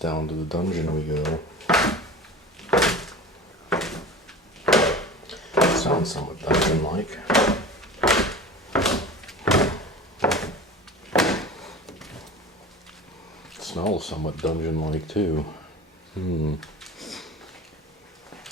down to the dungeon we go. Sounds somewhat dungeon-like. Smells somewhat dungeon-like too.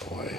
Boy.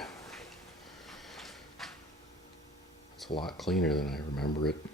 It's a lot cleaner than I remember it.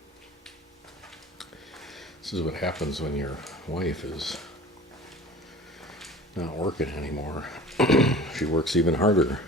This is what happens when your wife is not working anymore. She works even harder.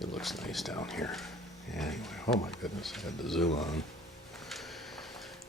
It looks nice down here. Anyway, oh my goodness, I had the zoom on.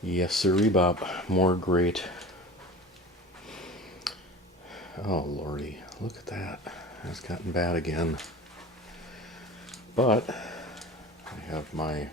Yes, sirree bop, more great. Oh lordy, look at that. It's gotten bad again. But I have my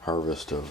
harvest of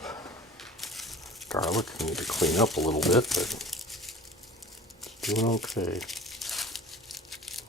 garlic. I need to clean up a little bit, but it's doing okay.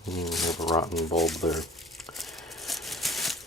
I have a rotten bulb there.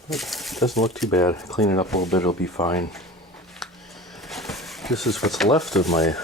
But it doesn't look too bad. Clean it up a little bit, it'll be fine. This is what's left of my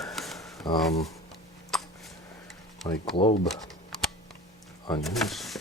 my globe onions.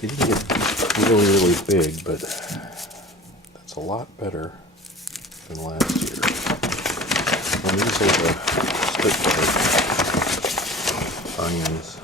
They didn't get really big, but that's a lot better than last year. And these are the split onions.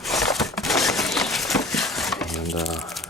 And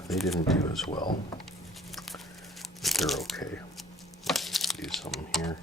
they didn't do as well, but they're okay. Do some here.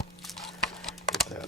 Get that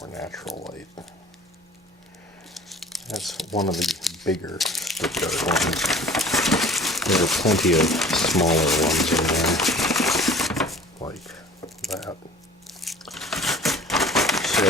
more natural light. That's one of the bigger Stuttgart ones. There are plenty of smaller ones in there, like that. So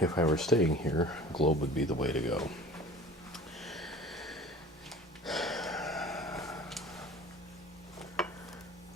if I were staying here, Globe would be the way to go.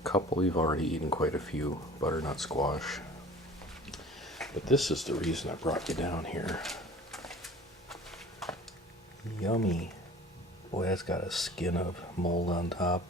Couple, we've already eaten quite a few butternut squash. But this is the reason I brought you down here. Yummy. Boy, that's got a skin of mold on top.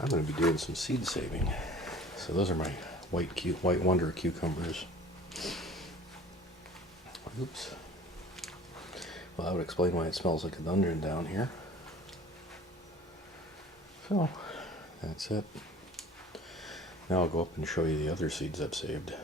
I'm going to be doing some seed saving. So those are my white wonder cucumbers. Oops. Well, that would explain why it smells like a dungeon down here. So, that's it. Now I'll go up and show you the other seeds I've saved.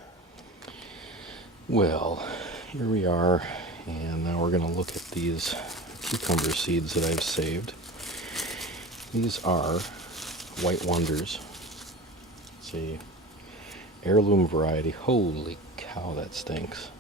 Well, here we are, and now we're going to look at these cucumber seeds that I've saved. These are White Wonders. It's a heirloom variety. Holy cow, that stinks.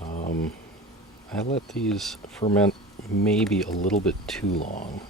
I let these ferment maybe a little bit too long.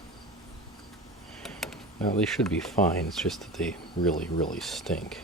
Now they should be fine, it's just that they really stink.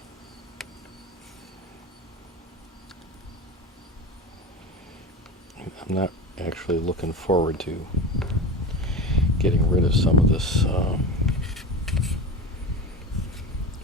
I'm not actually looking forward to getting rid of some of this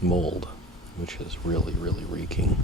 mold, which is really reeking.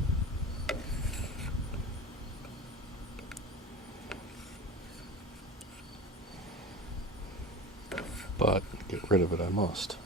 But get rid of it I must.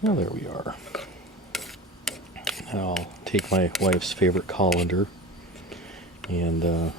Now there we are. I'll take my wife's favorite colander and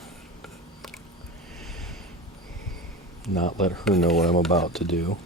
not let her know what I'm about to do.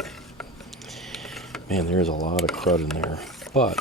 Man, there's a lot of crud in there. But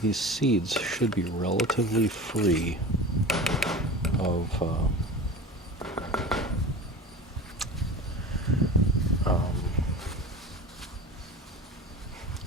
these seeds should be relatively free of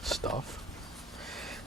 stuff.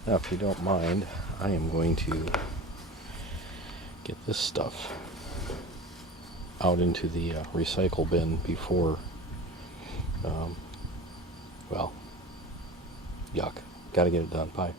Now, if you don't mind, I am going to get this stuff out into the recycle bin before, well, yuck. Gotta get it done. Bye.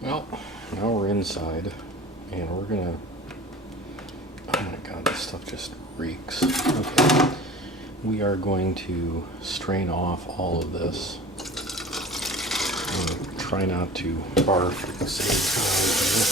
Well, now we're inside, and we're gonna, oh my god, this stuff just reeks. Okay. We are going to strain off all of this. And try not to barf at the same time here.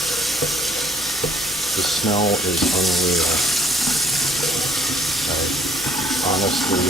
The smell is unreal. I honestly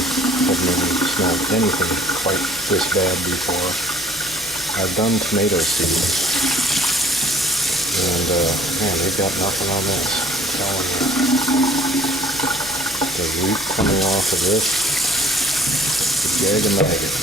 have never smelled anything quite this bad before. I've done tomato seeds, And man, they've got nothing on this. I'm telling you. The root coming off of this, the jag and maggot.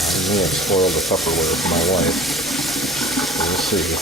I may have spoiled the Tupperware for my wife. We'll see.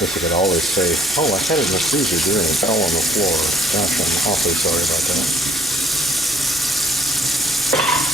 I guess I could always say, oh, I had it in the freezer during it fell on the floor. Gosh, I'm awfully sorry about that.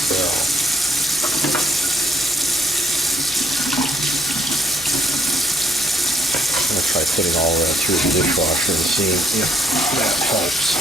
So, I'm going to try putting all that through the dishwasher and seeing if that helps.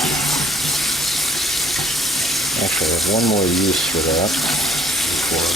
Actually, I have one more use for that before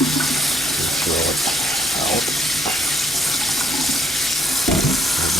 we throw it out.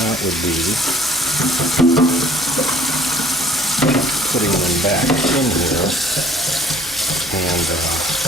That would be putting them back in here and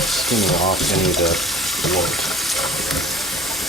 skimming off any of that float.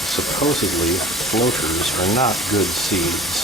Supposedly, floaters are not good seeds,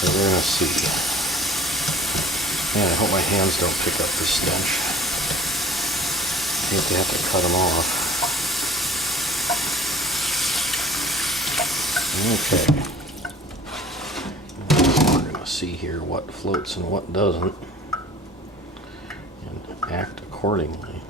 so we're going to see. Man, I hope my hands don't pick up the stench. I hate to have to cut them off. Okay, we're going to see here what floats and what doesn't, and act accordingly.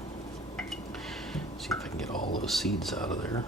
See if I can get all those seeds out of there.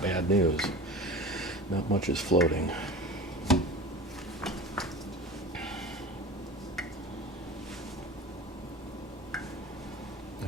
Bad news. Not much is floating.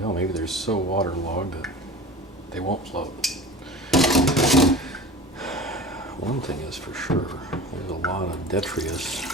Well, maybe they're so waterlogged that they won't float. One thing is for sure, there's a lot of detritus just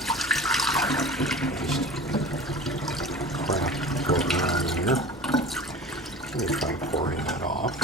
crap floating around in here. Let me try pouring that off.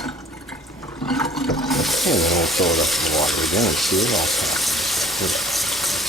And then we'll throw it up in the water again and see what else happens. There's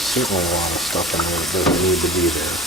certainly a lot of stuff in there that doesn't need to be there.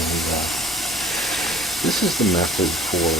And this is the method for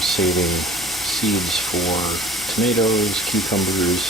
saving seeds for tomatoes, cucumbers.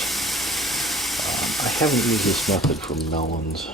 I haven't used this method for melons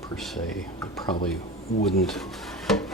per se. I probably wouldn't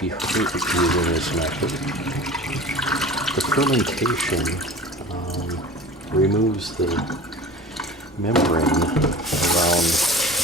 be hurt using this method. The fermentation removes the membrane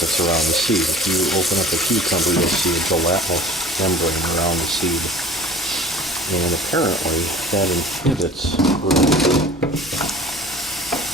that's around the seed. If you open up a cucumber, you'll see a gelatinous membrane around the seed. And apparently that inhibits growth.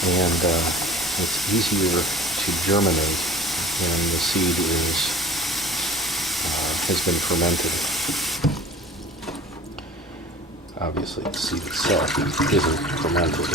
And it's easier to germinate when the seed has been fermented. Obviously the seed itself isn't fermented.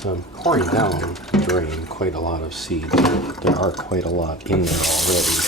So I'm pouring down the drain quite a lot of seeds. There are quite a lot in there already.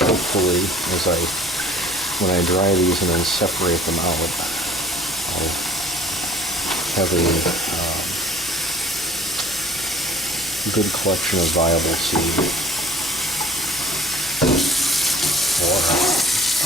Hopefully, when I dry these and then separate them out, I'll have a good collection of viable seed, or a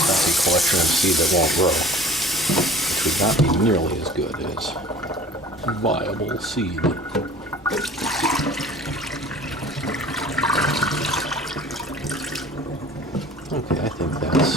crappy collection of seed that won't grow, which would not be nearly as good as viable seed. Okay, I think that's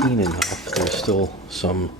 clean enough. There's still some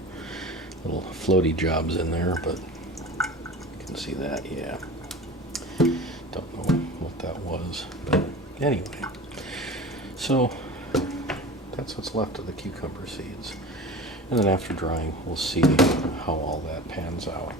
little floaty jobs in there, but you can see that, yeah. Don't know what that was, but anyway. So, that's what's left of the cucumber seeds. And then after drying, we'll see how all that pans out.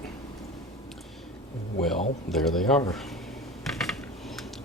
Well, there they are.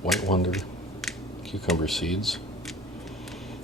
White Wonder cucumber seeds.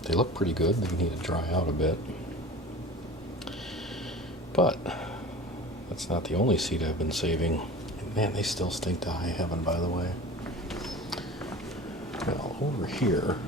They look pretty good. They need to dry out a bit. But that's not the only seed I've been saving. And man, they still stink to high heaven, by the way. Well, over here,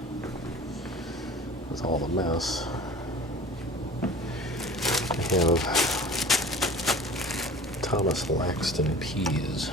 with all the mess, I have Thomas Laxton peas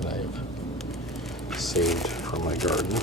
that I've saved from my garden.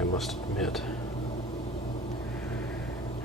I must admit,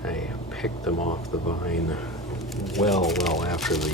I picked them off the vine well after the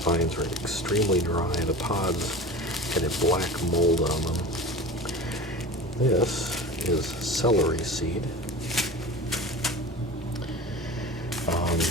vines were extremely dry. The pods had a black mold on them. This is celery seed. And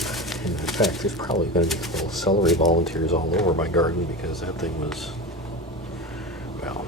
in fact, there's probably going to be little celery volunteers all over my garden because that thing was, well,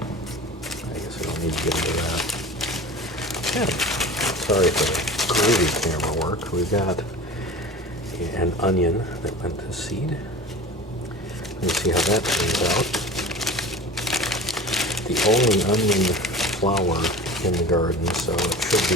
I guess I don't need to get into that. And sorry for the groovy camera work. We've got an onion that went to seed. Let's see how that turns out. The only onion flower in the garden, so it should be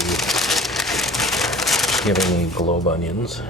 giving me globe onions.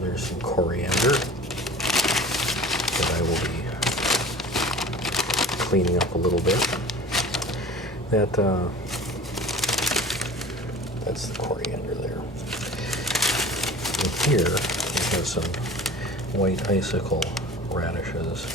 There's some coriander that I will be cleaning up a little bit. That's the coriander there. And here we have some white icicle radishes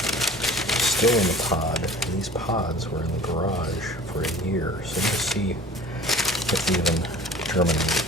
still in the pod. And these pods were in the garage for a year, so we'll see if they even germinate.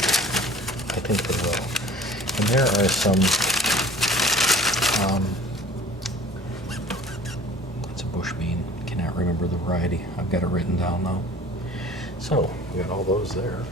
I think they will. And there are some, it's a bush bean. Cannot remember the variety. I've got it written down though. So, we got all those there.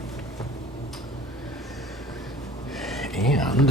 And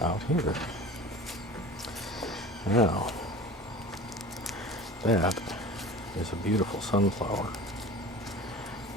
out here. Now, that is a beautiful sunflower.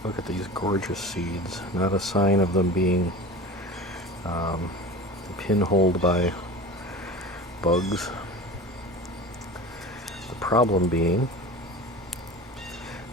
Look at these gorgeous seeds. Not a sign of them being pinholed by bugs. The problem being,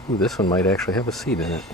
ooh, this one might actually have a seed in it.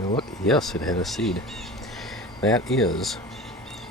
Look, yes, it had a seed. That is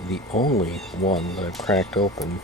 the only one that I've cracked open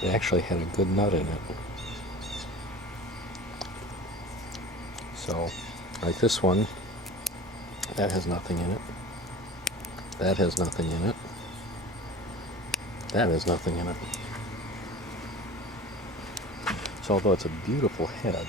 that actually had a good nut in it. So, like this one, that has nothing in it. That has nothing in it. That has nothing in it. So although it's a beautiful head,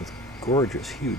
it's gorgeous, huge.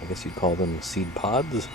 I guess you'd call them seed pods.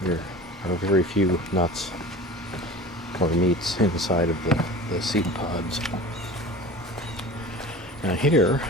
There are very few nuts or meats inside of the seed pods. Now here,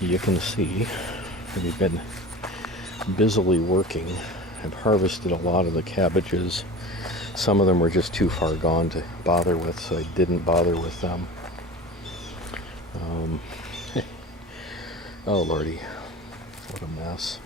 you can see that we've been busily working. I've harvested a lot of the cabbages. Some of them were just too far gone to bother with, so I didn't bother with them. Oh lordy, what a mess.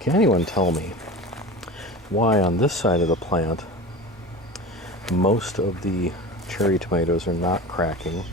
Can anyone tell me why on this side of the plant most of the cherry tomatoes are not cracking,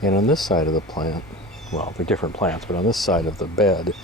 and on this side of the plant, well, they're different plants, but on this side of the bed,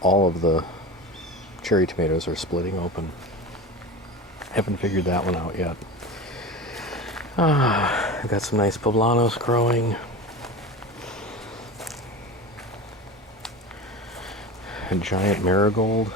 all of the cherry tomatoes are splitting open? Haven't figured that one out yet. I've got some nice poblanos growing. A giant marigold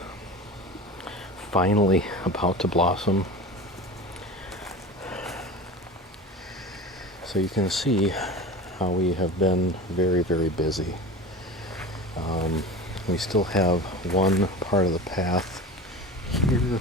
finally about to blossom. So you can see how we have been very, very busy. We still have one part of the path here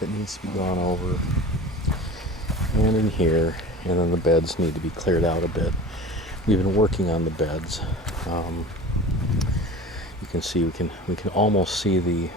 that needs to be gone over, and in here, and then the beds need to be cleared out a bit. We've been working on the beds. You can see we can almost see the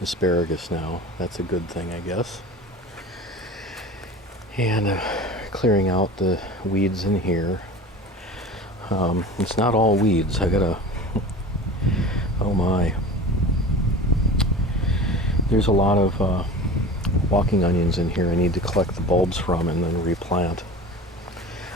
asparagus now. That's a good thing, I guess. And clearing out the weeds in here. It's not all weeds. I gotta, oh my. There's a lot of walking onions in here I need to collect the bulbs from and then replant.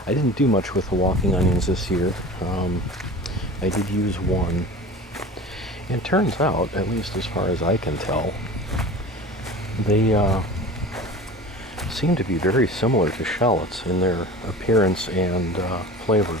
I didn't do much with the walking onions this year. I did use one. And it turns out, at least as far as I can tell, they seem to be very similar to shallots in their appearance and flavor.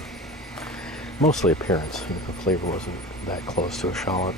Mostly appearance. The flavor wasn't that close to a shallot.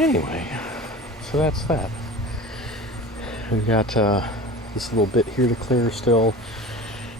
Anyway, so that's that. We've got this little bit here to clear still,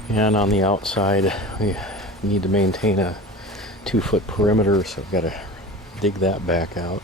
and on the outside we need to maintain a 2-foot perimeter, so I've got to dig that back out.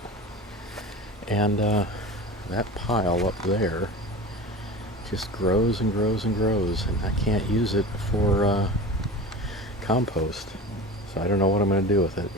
And that pile up there just grows and grows and grows, and I can't use it for compost, so I don't know what I'm going to do with it.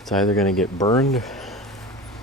It's either going to get burned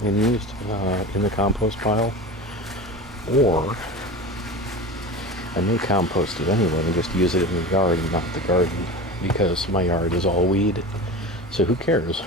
and used in the compost pile, or I may compost it anyway and just use it in the yard and not the garden, because my yard is all weed, so who cares?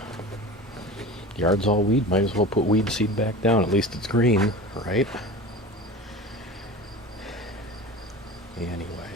Yard's all weed, might as well put weed seed back down, at least it's green, right? Anyway,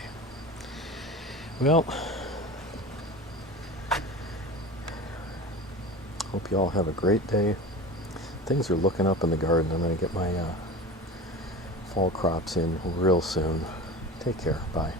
well, hope you all have a great day. Things are looking up in the garden. I'm going to get my fall crops in real soon. Take care. Bye.